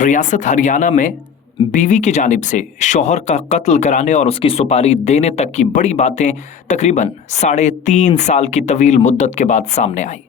रियासत हरियाणा में बीवी की जानिब से शौहर का कत्ल कराने और उसकी सुपारी देने तक की बड़ी बातें तकरीबन 3.5 साल की तवील मुद्दत के बाद सामने आई।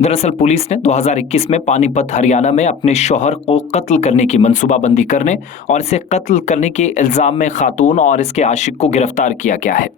दरअसल पुलिस ने 2021 में पानीपत हरियाणा में अपने शौहर को कत्ल करने की मंसूबाबंदी करने और इसे कत्ल करने के इल्जाम में खातून और इसके आशिक को गिरफ्तार किया गया है।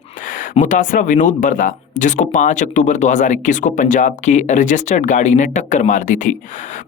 मुतासरा विनोद बरदा, जिसको 5 अक्टूबर 2021 को पंजाब की रजिस्टर्ड गाड़ी ने टक्कर मार दी थी।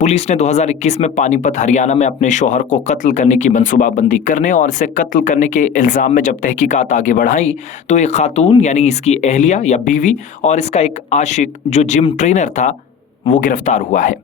पुलिस ने 2021 में पानीपत हरियाणा में अपने शौहर को कत्ल करने की मंसूबाबंदी करने और इसे कत्ल करने के इल्जाम में जब तहकीकात आगे बढ़ाई तो एक खातून यानी इसकी अहलिया या बीवी और इसका एक आशिक जो जिम ट्रेनर था वो गिरफ्तार हुआ है।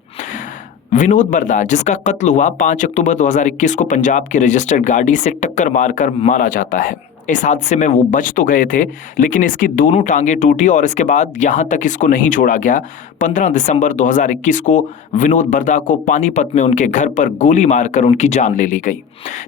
विनोद बरदा, जिसका कत्ल हुआ 5 अक्टूबर 2021 को पंजाब की रजिस्टर्ड गाड़ी से टक्कर मारकर मारा जाता है। इस हादसे में वो बच तो गए थे, लेकिन इसकी दोनों टांगें टूटी और इसके बाद यहां तक इसको नहीं छोड़ा गया। 15 दिसंबर 2021 को विनोद बरदा को पानीपत में उनके घर पर गोली मारकर उनकी जान ले ली गई।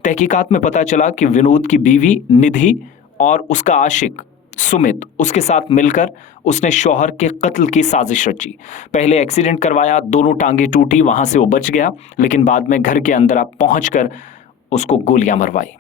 तहकीकात में पता चला कि विनोद की बीवी निधि और उसका आशिक सुमित उसके साथ मिलकर उसने शौहर के कत्ल की साजिश रची। पहले एक्सीडेंट करवाया, दोनों टांगें टूटी, वहां से वो बच गया, लेकिन बाद में घर के अंदर पहुंचकर उसको गोलियां मरवाई।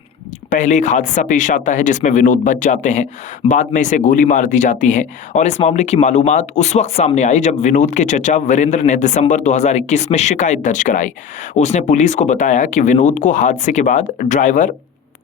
पहले एक हादसा पेश आता है जिसमें विनोद बच जाते हैं, बाद में इसे गोली मार दी जाती है और इस मामले की मालूमात उस वक्त सामने आई जब विनोद के चचा वीरेंद्र ने दिसंबर 2021 में शिकायत दर्ज कराई। उसने पुलिस को बताया कि विनोद को हादसे के बाद ड्राइवर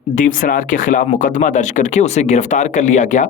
देवसनार के खिलाफ मुकदमा दर्ज करके उसे गिरफ्तार कर लिया गया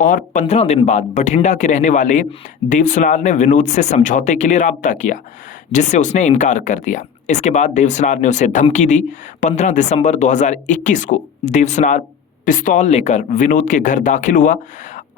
और 15 दिन बाद बठिंडा के रहने वाले देवसनार ने विनोद से समझौते के लिए राब्ता किया, जिससे उसने इनकार कर दिया। इसके बाद देवसनार ने उसे धमकी दी। 15 दिसंबर 2021 को देवसनार पिस्तौल लेकर विनोद के घर दाखिल हुआ।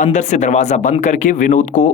अंदर से दरवाजा बंद करके विनोद को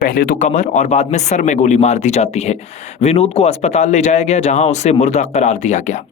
पहले तो कमर और बाद में सर में गोली मार दी जाती है। विनोद को अस्पताल ले जाया गया, जहां उसे मुर्दा करार दिया गया।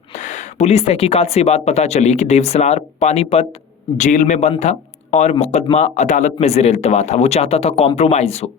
पुलिस तहकीकात से बात पता चली कि देवसनार पानीपत जेल में बंद था और मुकदमा अदालत में ज़ेर इल्तवा था। वो चाहता था कॉम्प्रोमाइज हो,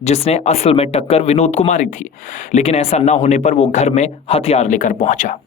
जिसने असल में टक्कर विनोद को मारी थी, लेकिन ऐसा ना होने पर वो घर में हथियार लेकर पहुंचा।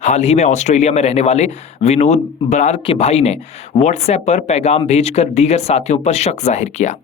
हाल ही में ऑस्ट्रेलिया में रहने वाले विनोद बरार के भाई ने व्हाट्सएप पर पैगाम भेजकर दीगर साथियों पर शक जाहिर किया।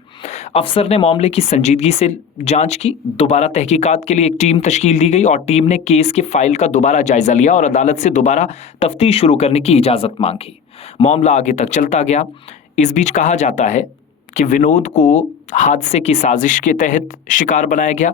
अफसर ने मामले की संजीदगी से जांच की। दोबारा तहकीकात के लिए एक टीम तश्कील दी गई और टीम ने केस की फाइल का दोबारा जायजा लिया और अदालत से दोबारा तफ्तीश शुरू करने की इजाजत मांगी। मामला आगे तक चलता गया। इस बीच कहा जाता है कि विनोद को हादसे की साजिश के तहत शिकार बनाया गया।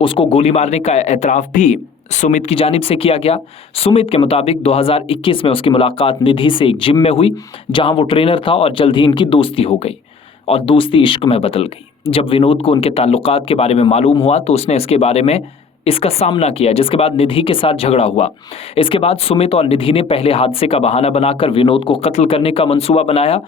उसको गोली मारने का एतराफ़ भी सुमित की जानिब से किया गया। सुमित के मुताबिक 2021 में उसकी मुलाकात निधि से एक जिम में हुई, जहां वो ट्रेनर था और जल्द ही इनकी दोस्ती हो गई और दोस्ती इश्क में बदल गई। जब विनोद को उनके ताल्लुकात के बारे में मालूम हुआ तो उसने इसके बारे में इसका सामना किया, जिसके बाद निधि के साथ झगड़ा हुआ। इसके बाद सुमित और निधि ने पहले हादसे का बहाना बनाकर विनोद को कत्ल करने का मंसूबा बनाया।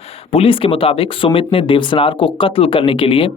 पुलिस के मुताबिक सुमित ने देवसनार को कत्ल करने के लिए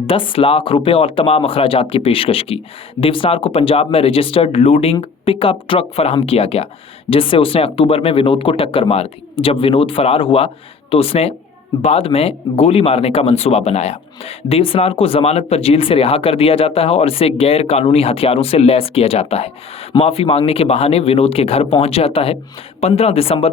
10 लाख रुपए और तमाम अखराजात की पेशकश की। देवसनार को पंजाब में रजिस्टर्ड लोडिंग पिकअप ट्रक फराहम किया गया, जिससे उसने अक्टूबर में विनोद को टक्कर मार दी। जब विनोद फरार हुआ तो उसने बाद में गोली मारने का मंसूबा बनाया। देवसनार को जमानत पर जेल से रिहा कर दिया जाता है और इसे गैर कानूनी हथियारों से लैस किया जाता है। माफी मांगने के बहाने विनोद के घर पहुंच जाता है। 15 दिसंबर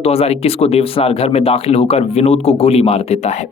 2021 को देवसनार घर में दाखिल होकर विनोद को गोली मार देता है।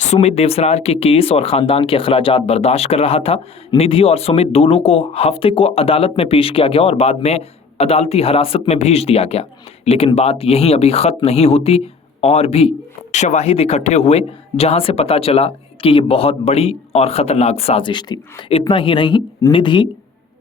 सुमित देवसनार के केस और खानदान के अखराजात बर्दाश्त कर रहा था। निधि और सुमित दोनों को हफ्ते को अदालत में पेश किया गया और बाद में अदालती हिरासत में भेज दिया गया। लेकिन बात यहीं अभी खत्म नहीं होती और भी शवाहिद इकट्ठे हुए, जहां से पता चला कि ये बहुत बड़ी और खतरनाक साजिश थी। इतना ही नहीं, निधि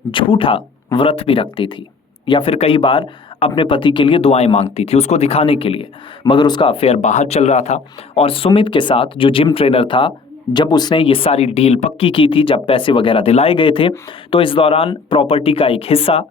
झूठा व्रत भी रखती थी या फिर कई बार अपने पति के लिए दुआएं मांगती थी उसको दिखाने के लिए, मगर उसका अफेयर बाहर चल रहा था। और सुमित के साथ जो जिम ट्रेनर था, जब उसने ये सारी डील पक्की की थी, जब पैसे वगैरह दिलाए गए थे, तो इस दौरान प्रॉपर्टी का एक हिस्सा,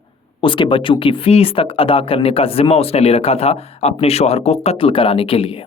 उसके बच्चों की फीस तक अदा करने का जिम्मा उसने ले रखा था अपने शौहर को कत्ल कराने के लिए।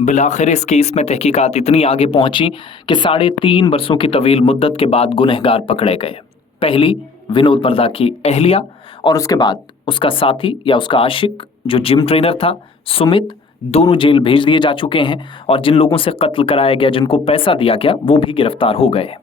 बिलाखिर इस केस में तहकीकात इतनी आगे पहुंची कि 3.5 वर्षों की तवील मुद्दत के बाद गुनहगार पकड़े गए। पहली विनोद बरदा की अहलिया और उसके बाद उसका साथी या उसका आशिक जो जिम ट्रेनर था सुमित, दोनों जेल भेज दिए जा चुके हैं और जिन लोगों से कत्ल कराया गया, जिनको पैसा दिया गया, वो भी गिरफ्तार हो गए।